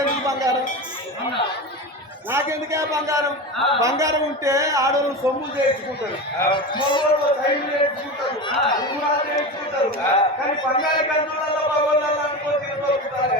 నాకెందుకు బంగారం నాకెందుకే బంగారం బంగారం ఉంటే ఆడవాళ్ళు సొమ్ములు చేయించుకుంటారు మగవాళ్ళు సైన్లు చేయించుకుంటారు ఊరాలు చేయించుకుంటారు కానీ బంగారు గంజులలో మగవాళ్ళు అనుకోని తిరుగుతారు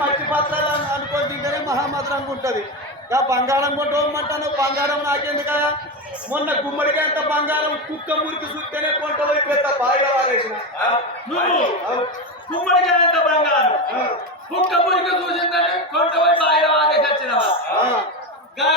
మట్టి పత్రాలు అనుకోని తింటేనే మహామద్రం ఉంటుంది ఇక బంగారం కొంటాను బంగారం నాకెందుక మొన్న గుమ్మడికాయ అంత బంగారం కుక్క మురికి చూస్తేనే కొంటలో పెద్ద బాగా వారేసిన గుమ్మడికాయ అంత బంగారం కుక్క మురికి చూసిందని కొంటపోయి బాగా వారేసి వచ్చినవా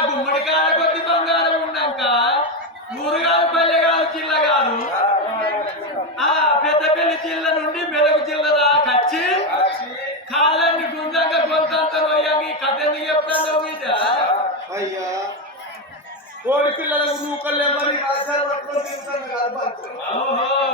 గుమ్మడికాయ కొద్ది బంగారం ఉన్నాక ఊరు కాదు పల్లె కాదు జిల్ల కాదు పెద్దపల్లి జిల్లా నుండి మెదకు జిల్లా దాకా వచ్చి కాళ్ళని గుంజంగా గొంతంత నొయ్యంగా ఈ కథ ఎందుకు చెప్తాను మీద అయ్యా కోడి పిల్లలకు నూకలు ఎవరి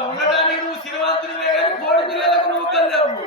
ఉండడానికి నువ్వు శ్రీమంతునివే కానీ కోడి పిల్లలకు నూకలు లేవు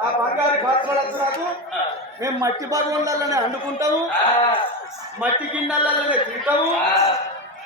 ఆ బంగారు పాత్రలు నాకు మేము మట్టి భగవంతులనే అండుకుంటాము మట్టి గిన్నెలనే తింటాము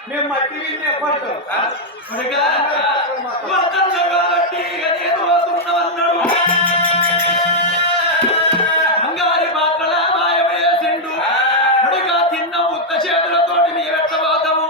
మేము మట్టి గిన్నె పడతాం కాబట్టి అన్నాడు బంగారి పాత్రల మాయమేసిండు ఉడిగా తిన్న ఉత్త చేతులతో మేము ఎట్టబోతాము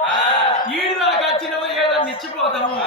ఈడు నాకు వచ్చినవు ఏదన్నా ఇచ్చిపోతాము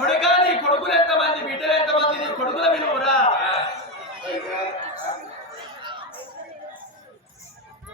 ఉడిగా నీ కొడుకులు ఎంతమంది బిడ్డలు ఎంతమంది నీ కొడుకుల విలువరా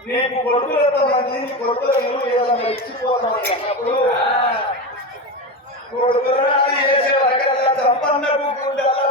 నీకు కొడుకులు ఎంతమంది నీ కొడుకుల విలువ ఏదన్నా ఇచ్చిపోతాము అన్నప్పుడు కొడుకులు చేసే రకరకాల సంపన్నకు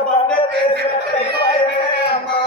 బండే అమ్మా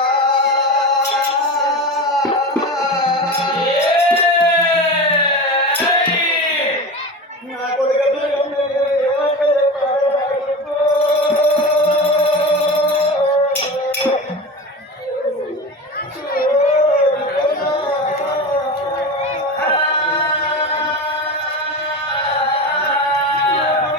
నా కొడుకు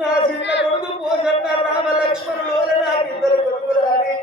నా చిన్న కొడుకు పోసన్న రామ లక్ష్మణులు నాకు ఇద్దరు కొడుకులు అని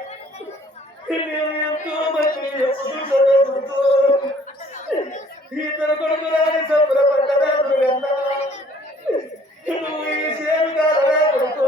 నేను ఎంతో మంచి ఇద్దరు కొడుకులు అని సంబరపడ్డా దుర్గన్న నువ్వు ఈ సేను కాలరా కొడుకు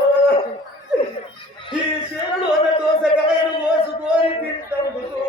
ఈ సేనులో ఉన్న దోసకాయను మోసుకొని తింటందుకు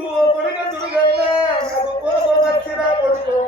ఓ కొడుక దుర్గన్న నాకు కోపం వచ్చినా కొడుకు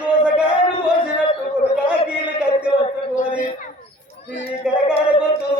దోసకాయలు పోసినట్టు కొడుకాకీలు కలిసి పట్టుకొని ఈ కరకాల గొంతు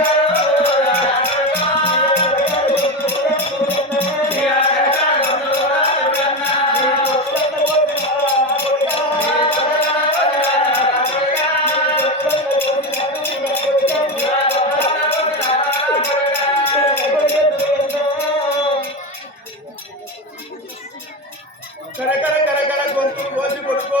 కరకర గొంతు కోసి కొడుకో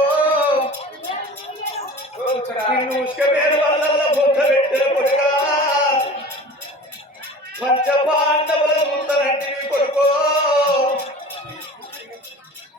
నిన్ను ఉష్కమేరు వల్ల బొక్క పెట్టిన కొడుక పంచపాండవుల ముందరంటివి కొడుకో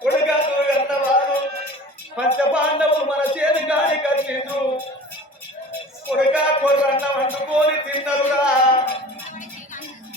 కొడుక అన్న వాళ్ళు పంచపాండవులు మన చేతి గాలి కట్టిండ్రు కొడుక కొర్రన్న వండుకొని తిన్నరురా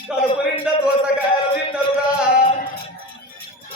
కడుపు నిండా దోసకాయలు తిన్నరురా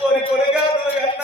కోరి కొడుగా దుర్గన్న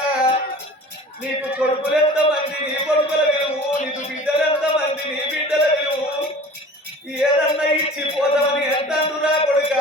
నీకు కొడుకులు ఎంతమంది నీ కొడుకుల విలువు నీకు బిడ్డలు ఎంతమంది నీ బిడ్డల విలువు ఏదన్నా ఇచ్చిపోతామని ఎంతరా కొడుక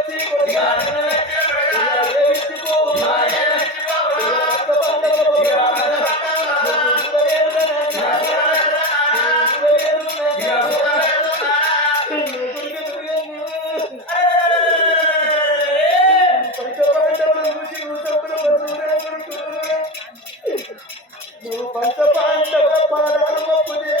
ఇప్పుడు పంచపాండవ పాదాలు మొక్కుదే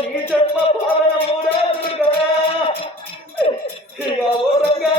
నీ జన్మ పాలన మూడా దుర్గా ఓ రంగా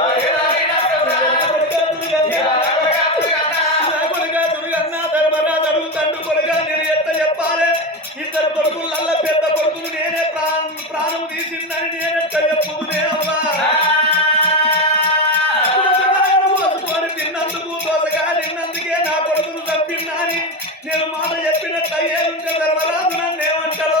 నేను మాట చెప్పినట్టు అయ్యేదుంటే ధర్మరాజు నన్ను ఏమంటాడు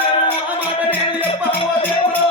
నేను ఆ మాట నేను చెప్పాను ఓ దేవుడు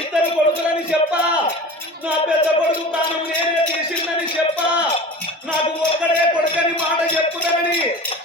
ఇద్దరు కొడుకులని చెప్పా నా పెద్ద కొడుకు ప్రాణం నేనే తీసిందని చెప్పా నాకు ఒక్కడే కొడుకని మాట చెప్పుతానని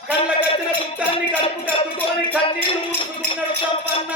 కళ్ళ కట్టిన దుఃఖాన్ని కడుపు కట్టుకొని కన్నీళ్లు ముసుకున్నాడు తప్పన్న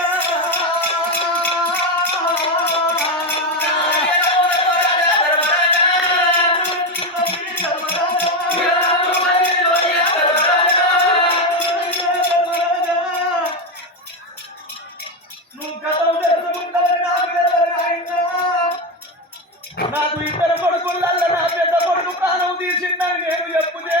నాకు ఇద్దరు కొడుకులల్ల నా పెద్ద కొడుకు ప్రాణం తీసిందని నేను చెప్పుదే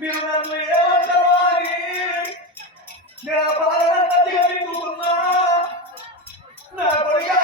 మీరు నన్ను ఏమంటారు అని నేను ఆ బాధనంతగా వింటున్నా నా కొడుకు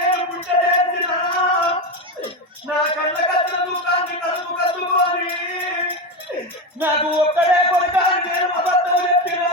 నేను పుట్టేసిన నా కళ్ళ కత్తిన దుఃఖాన్ని కలుపు కలుపుకొని నాకు ఒక్కడే కొడుకాన్ని నేను అబద్ధం చెప్పినా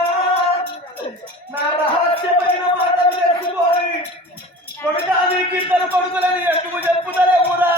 నా రహస్యమైన మాటలు తెలుసుకొని కొడుకా నీకు ఇద్దరు కొడుకులని ఎందుకు చెప్పుతలేవురా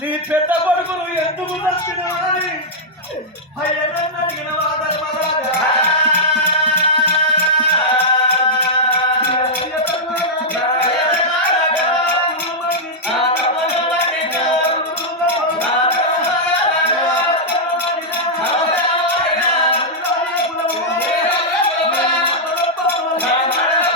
నీ పెద్ద కొడుకును ఎందుకు నచ్చినా అని అయ్యనన్ను అడిగిన ధర్మరాజా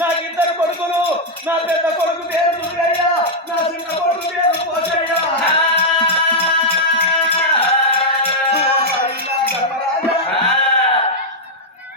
నాకిద్దరు కొడుకులు నా పెద్ద కొడుకు పేరు దుర్గయ్య నా చిన్న కొడుకు పేరు పోచయ్య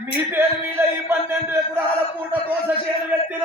మీ పేరు మీద ఈ 12 ఎకరాల పూట దోస చేను పెట్టిన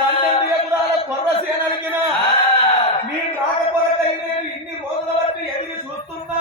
12 ఎకరాల కొర్ర చేను అడిగిన మీ రాక కొరకై నేను ఇన్ని రోజుల వరకు ఎదిగి చూస్తున్నా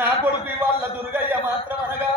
నా కొడుకు వాళ్ళ దుర్గయ్య మాత్రం అనగా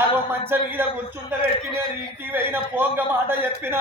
ఆగో మంచం మీద కూర్చుండబెట్టి నేను ఇంటికి పోయిన పోంగ మాట చెప్పిన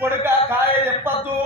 కొడుక కాయ చెప్పద్దు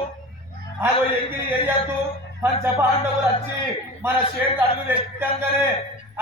ఆగో ఎంగిలి వేయద్దు పంచ పాండవులు వచ్చి మన చేతులు అడుగు పెట్టంగానే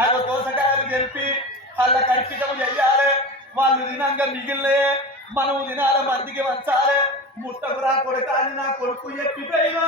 ఆగో దోసకాయలు గెలిపి వాళ్ళ కర్పితం చెయ్యాలి వాళ్ళు తినంగా మిగిలినే మనము తినాలి మందికి వంచాలి ముట్టకురా కొడుక అని నా కొడుకు చెప్పిపోయినా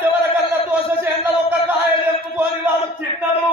చివరికల్లా దోశ చేయంలో ఒక కాయ తెంపుకొని వాడు తిన్నాడు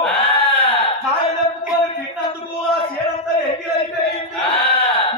కాయ తెంపుకొని తిన్నందుకు ఆ చేనంతా ఎగిరైపోయింది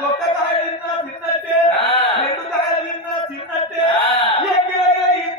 ఒక్క కాయ తిన్నా తిన్నట్టే 2 కాయలు తిన్నా తిన్నట్టే ఎగిరైన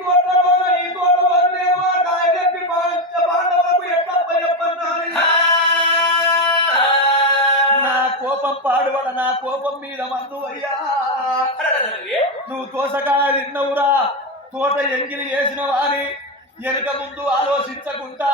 మీద మందు అయ్యా నువ్వు తోసకాయ తిన్నవురా తోట ఎంగిలి చేసిన వారి వెనుక ముందు ఆలోచించకుండా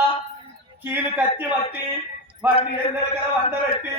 కీలు కత్తి పట్టి వాటిని ఎల్లెలకర వండబెట్టి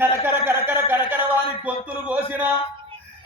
కరకర కరకర కరకర వాని గొంతులు కోసిన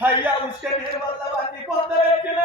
అయ్యా ఉష్క నీరు వల్ల వాడిని పొందబెట్టిన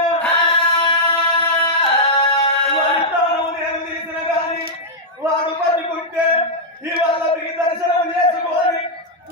వాడి ప్రాణం నేను తీసిన గాని వాడు పట్టుకుంటే ఇవాళ మీ దర్శనం చేసుకొని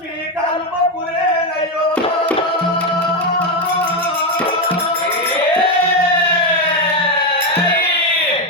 మీ కాళ్ళు పప్పునే అయ్యో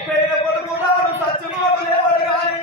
పేద కొడుకు నాడు సచ్చినోడు లేవాడు గాని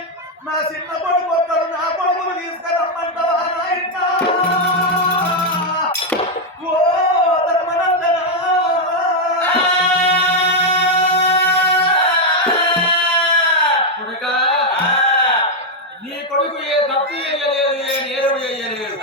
నా చిన్న కొడుకు వస్తాడు నా కొడుకును తీసుకురమ్మంటావా నాయన ఓ ధర్మనందన కొడుకా నీ కొడుకు ఏ తప్పు చేయలేదు ఏ నేరం చేయలేదు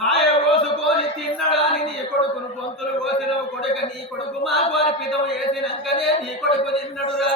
కాయ కోసుకొని తిన్నడాని నీ కొడుకును పొంతులు కోసినవు కొడుక నీ కొడుకు మాకు అర్పితం వేసినాకనే నీ కొడుకు తిన్నడురా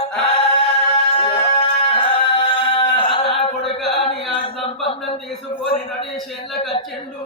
కొడుక నీ ఆ సంపన్నం తీసుకొని నడేషన్ల కచ్చిండు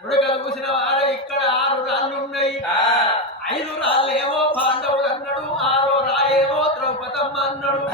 కొడుక చూసిన వాడ ఇక్కడ 6 రాళ్ళున్నాయి 5 రాళ్ళేమో పాండవులు అన్నాడు 6వ రాయేమో ద్రౌపదమ్మ అన్నాడు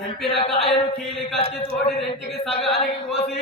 తెంపిన కాయను కీలి కత్తి తోడి రెంటికి సగానికి కోసి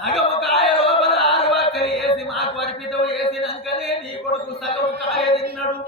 సగము కాయ లోపల 6 వక్కలు వేసి మాకు అర్పితం వేసినాకనే నీ కొడుకు సగము కాయ తిన్నాడు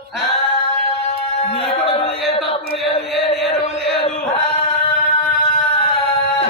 నీ కొడుకు ఏ తప్పు లేదు ఏ నేరం లేదు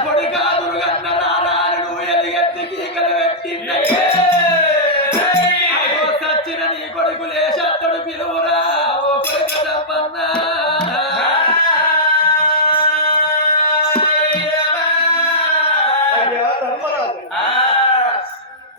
కొడుకా దుర్గన్న రారాని నువ్వు ఎదిగెత్తి కీకలు పెట్టిండే సచ్చిన నీ కొడుకు లేచత్తడు పిలువురా ఓ కొడుక సంపన్నా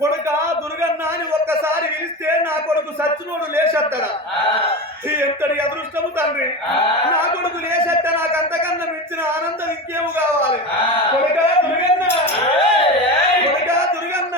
కొడుక దుర్గన్న అని ఒక్కసారి పిలిస్తే నా కొడుకు సచ్చినోడు లేచెత్తడా ఎంతటి అదృష్టము తండ్రి నా కొడుకు లేచెత్త నాకు అంతకన్నా మించిన ఆనందం ఇంకేము కావాలి కొడుక దుర్గన్న కొడుక దుర్గన్న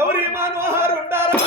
గౌరీ మనోహర్ ఉండారా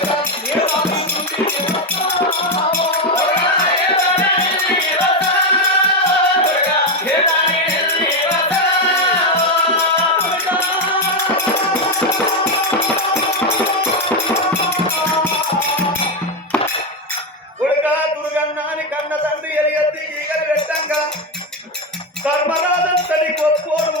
ధర్మరాజంతటి గొప్పోడు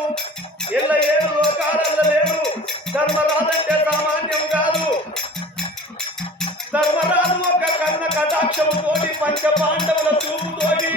ఎల్ల 7 లోకాలల్ల లేడు ధర్మరాజంటే సామాన్యం కాదు ధర్మరాజు ఒక కన్న కటాక్షముతోటి పంచ పాండవుల చూపుతోటి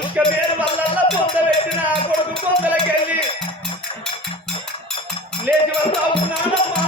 ఉష్క పేరు వల్ల పొందబెట్టిన ఆ కొడుకు పొందలకెళ్ళి లేచి వస్తా ఉన్నాడమ్మా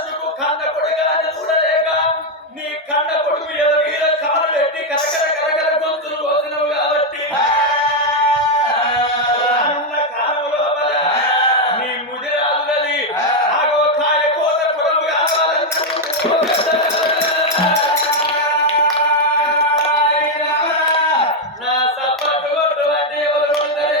నా సప్పట్టు కొట్టు అంటే ఎవరు ఉండరే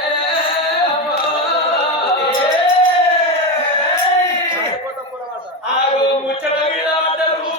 ఆగో ముచ్చట మీద అంటారు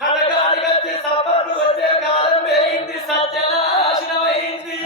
కనకానికి వచ్చి సప్పట్లు వచ్చే కాలం వేయింది సత్యనాశనమైంది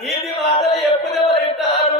నీతి మాటలు ఎప్పుడెవరు వింటారు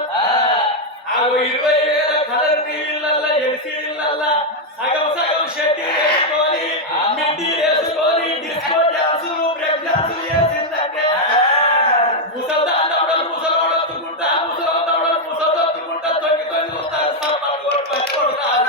ఆగో 20,000 కలర్ టీవీలల్లా ఎల్సీడీలల్లా సగం సగం షెడ్డీ వేసుకొని మిడ్డీ వేసుకొని డిస్కో డాన్సులు బ్రేక్ డాన్సులు చేసిందంటే ముసల్దాన్నప్పుడు ముసలోడు వత్తుకుంటా ముసలవుతాడు ముసలు వత్తుకుంటా తొంగి తొంగి వస్తారు సప్పట్లు కొట్టి పట్టుకుంటారు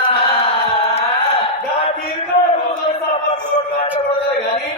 కానీ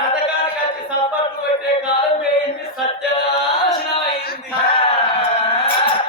కథకానికి వచ్చి సప్పట్లు కొట్టే కాలం వేయింది సత్యనాశనం అయింది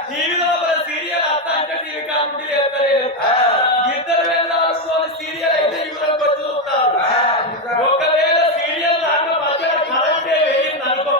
టీవీ లోపల సీరియల్ అత్త అంటే టీవీ కానుండి లేస్తలేదు ఇద్దరు వెళ్ళాల్సిన సీరియల్ అయితే ఇవ్వడానికి వచ్చి చూస్తారు ఒకవేళ సీరియల్ రాక మధ్యలో కరెంటే వేయింది అనుకో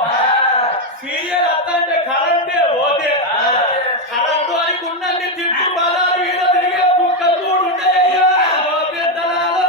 సీరియల్ అత్త అంటే కరెంటే పోతే కరెంటు అని ఉన్నన్ని తిట్టు బలాలు వీడ తిరిగే కుక్కలు కూడా ఉండేయ్యా పెద్దలాలో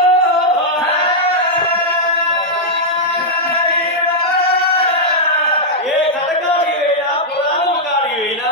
ఏ కథకాడికి అయినా పురాణము కాడికి అయినా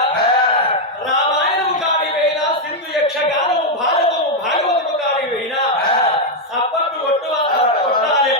రామాయణము కాడికి అయినా సింధు యక్షగానము భారతము భాగవతము కాడికి అయినా సప్పట్టు కొట్టాలి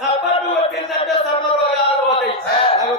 సప్పట్టు కొట్టిందంటే సర్వరోగాలు పోతాయి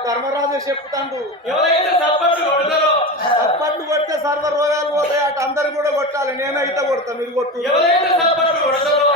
ధర్మరాజు చెప్తాడు ఎవరైతే సప్పట్టు కొడతారో సప్పట్లు కొడితే సర్వ రోగాలు పోతాయి అటు అందరు కూడా కొట్టాలి నేనైతే కొడతా మీరు కొట్టు ఎవరైతే సప్పట్టు కొడతారో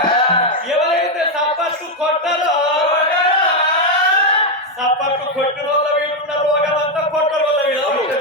ఎవరైతే సప్పట్టు కొట్టరో సప్పట్టు కొట్టిన వాళ్ళ మీద ఉన్న రోగం అంతా కొట్టరు వాళ్ళ మీద ఉంటుంది.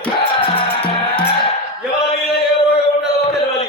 ఎవరి మీద ఏ రోగం ఉండదో తెలియదు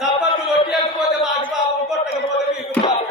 సప్పట్టు కొట్టకపోతే మాకు పాపం కొట్టకపోతే మీకు పాపం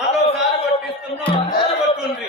మరోసారి కొట్టిస్తున్నాం అందరూ కొట్టుండ్రి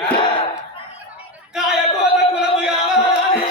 కాయకోత కులము కావాలని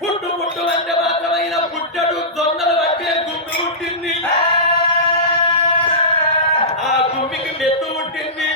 పుట్టు పుట్టు అంటే మాత్రమైన పుట్టడు దొంగలు పట్టే గుమ్మి పుట్టింది ఆ గుమ్మికి మెత్తు పుట్టింది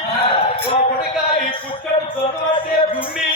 ఓ పుడిక ఈ పుట్టడు దొంగ పట్టే గుమ్మి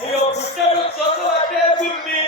అయ్యో పుట్టడు దొంగ పట్టే గుమ్మి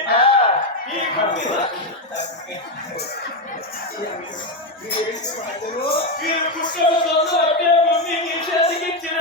ఈ గుమ్మి ఈ పుట్టడు దొంగ పట్టే గుమ్మి నీ చేతికిచ్చిన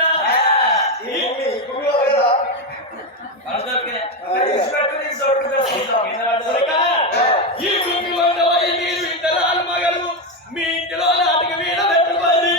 ఈ గుమ్మి వందవై మీరు ఇద్దరాలు మగలు మీ ఇంటిలో నాటికి వీణ పెట్టుకోవాలి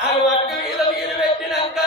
ఆ వాటికి వీణ మీరు పెట్టినాక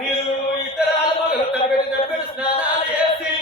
మీరు ఇద్దరాలు మగలు తడబెట్టి స్నానాలు చేసి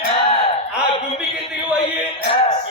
ఆ గుమ్మి కిందికి పోయి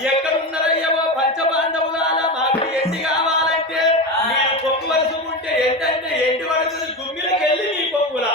ఎక్కడున్నారయ్యవో పంచపాండవులాల మాకు ఎండి కావాలంటే మీరు పొంగు వరుసుకుంటే ఏంటంటే ఎండి పడుతుంది గుమ్మిలకి వెళ్ళి మీ పొంగుల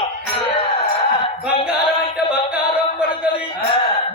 బంగారం అంటే బంగారం పడుతుంది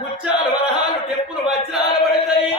ముత్యాలు వరహాలు టెప్పులు వజ్రాలు పడతాయి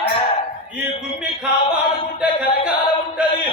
ఈ గుమ్మి కాపాడుకుంటే కనకాలం ఉంటది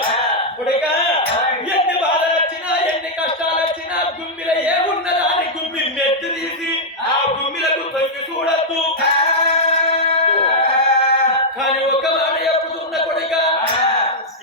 ఇప్పుడుగా ఎన్ని బాధలు వచ్చినా ఎన్ని కష్టాలు వచ్చినా గుమ్మిలో ఏమున్నదా అని గుమ్మి నెత్తి తీసి ఆ గుమ్మిలకు తొంగి చూడద్దు కానీ ఒక మాట చెప్పుతున్న కొడుక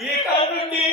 ఈ కాలం నుండి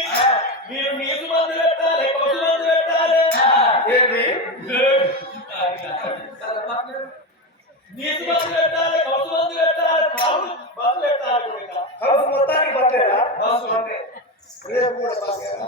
మీరు నీసు మందు పెట్టాలి కొసు మందు పెట్టాలి నీసు మందు పెట్టాలి కొసు మందు పెట్టాలి కాదు మందు పెట్టాలి కొడుక హౌస్ మొత్తానికి పట్టేరా రేపు కూడా పట్టేరా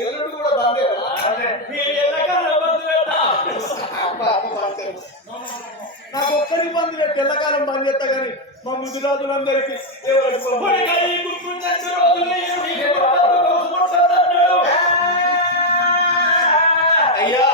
ఎల్లుండి కూడా బందేరా మీరు ఎల్లకాలం మందు పెట్టాలి నాకు ఒక్కరి బంద్ పెట్టి ఎల్లకాలం బంద్ చేస్తా కానీ మా ముదురాజులందరికీ కొడుక ఈ గుర్తుండే రోజులు ఈ కొడుకు అయ్యా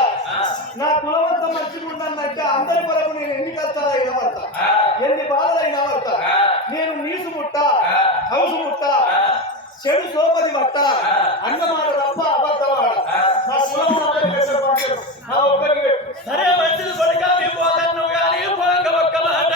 నా కులవంతా మంచిగా ఉందంటే అందరి వరకు నేను ఎన్ని కష్టాలైనా పడతా ఎన్ని బాధలైనా పడతా నేను నీసు ముట్ట హౌసు ముట్ట చెడు సోపది పట్ట అన్నమాట తప్ప అబద్ధమాడ నా కులం నా ఒక్కరికి పెట్టు సరే మంచిది కొడుక మీ పోతన్నావు కానీ పోంగ ఒక్క మాట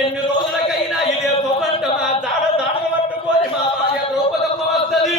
ఎన్ని రోజులకైనా ఇదే పొగంట మా దాడ దాడలు పట్టుకొని మా భార్య ద్రౌపదమ్మ వస్తుంది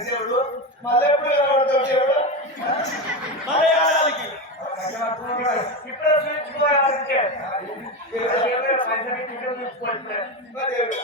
దేవుడు మళ్ళీ ఎప్పుడు కనబడతావు దేవుడు మలయాళానికి ఇప్పుడు చూపించుకోవాలంటే దేవుడు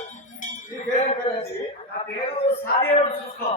నీ పేరేం పేరండి నా పేరు సాదేవుడు చూసుకో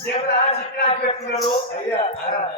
దేవుడు చెప్పినా చెప్తున్నాడు అయ్యా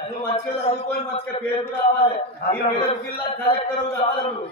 నువ్వు మంచిగా చదువుకొని మంచిగా పేరు కావాలి ఈ మెదక్ జిల్లా కలెక్టర్ కావాలి నువ్వు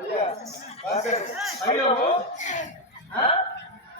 అయ్యా అయ్యో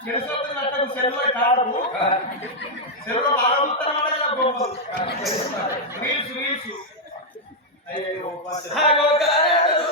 తెలుసొస్తుంది కట్టకు సెలవు కాడకు సెలవులో బాగా చూస్తానమాట కదా బొమ్మలు రీల్స్ ఆగో కారాడు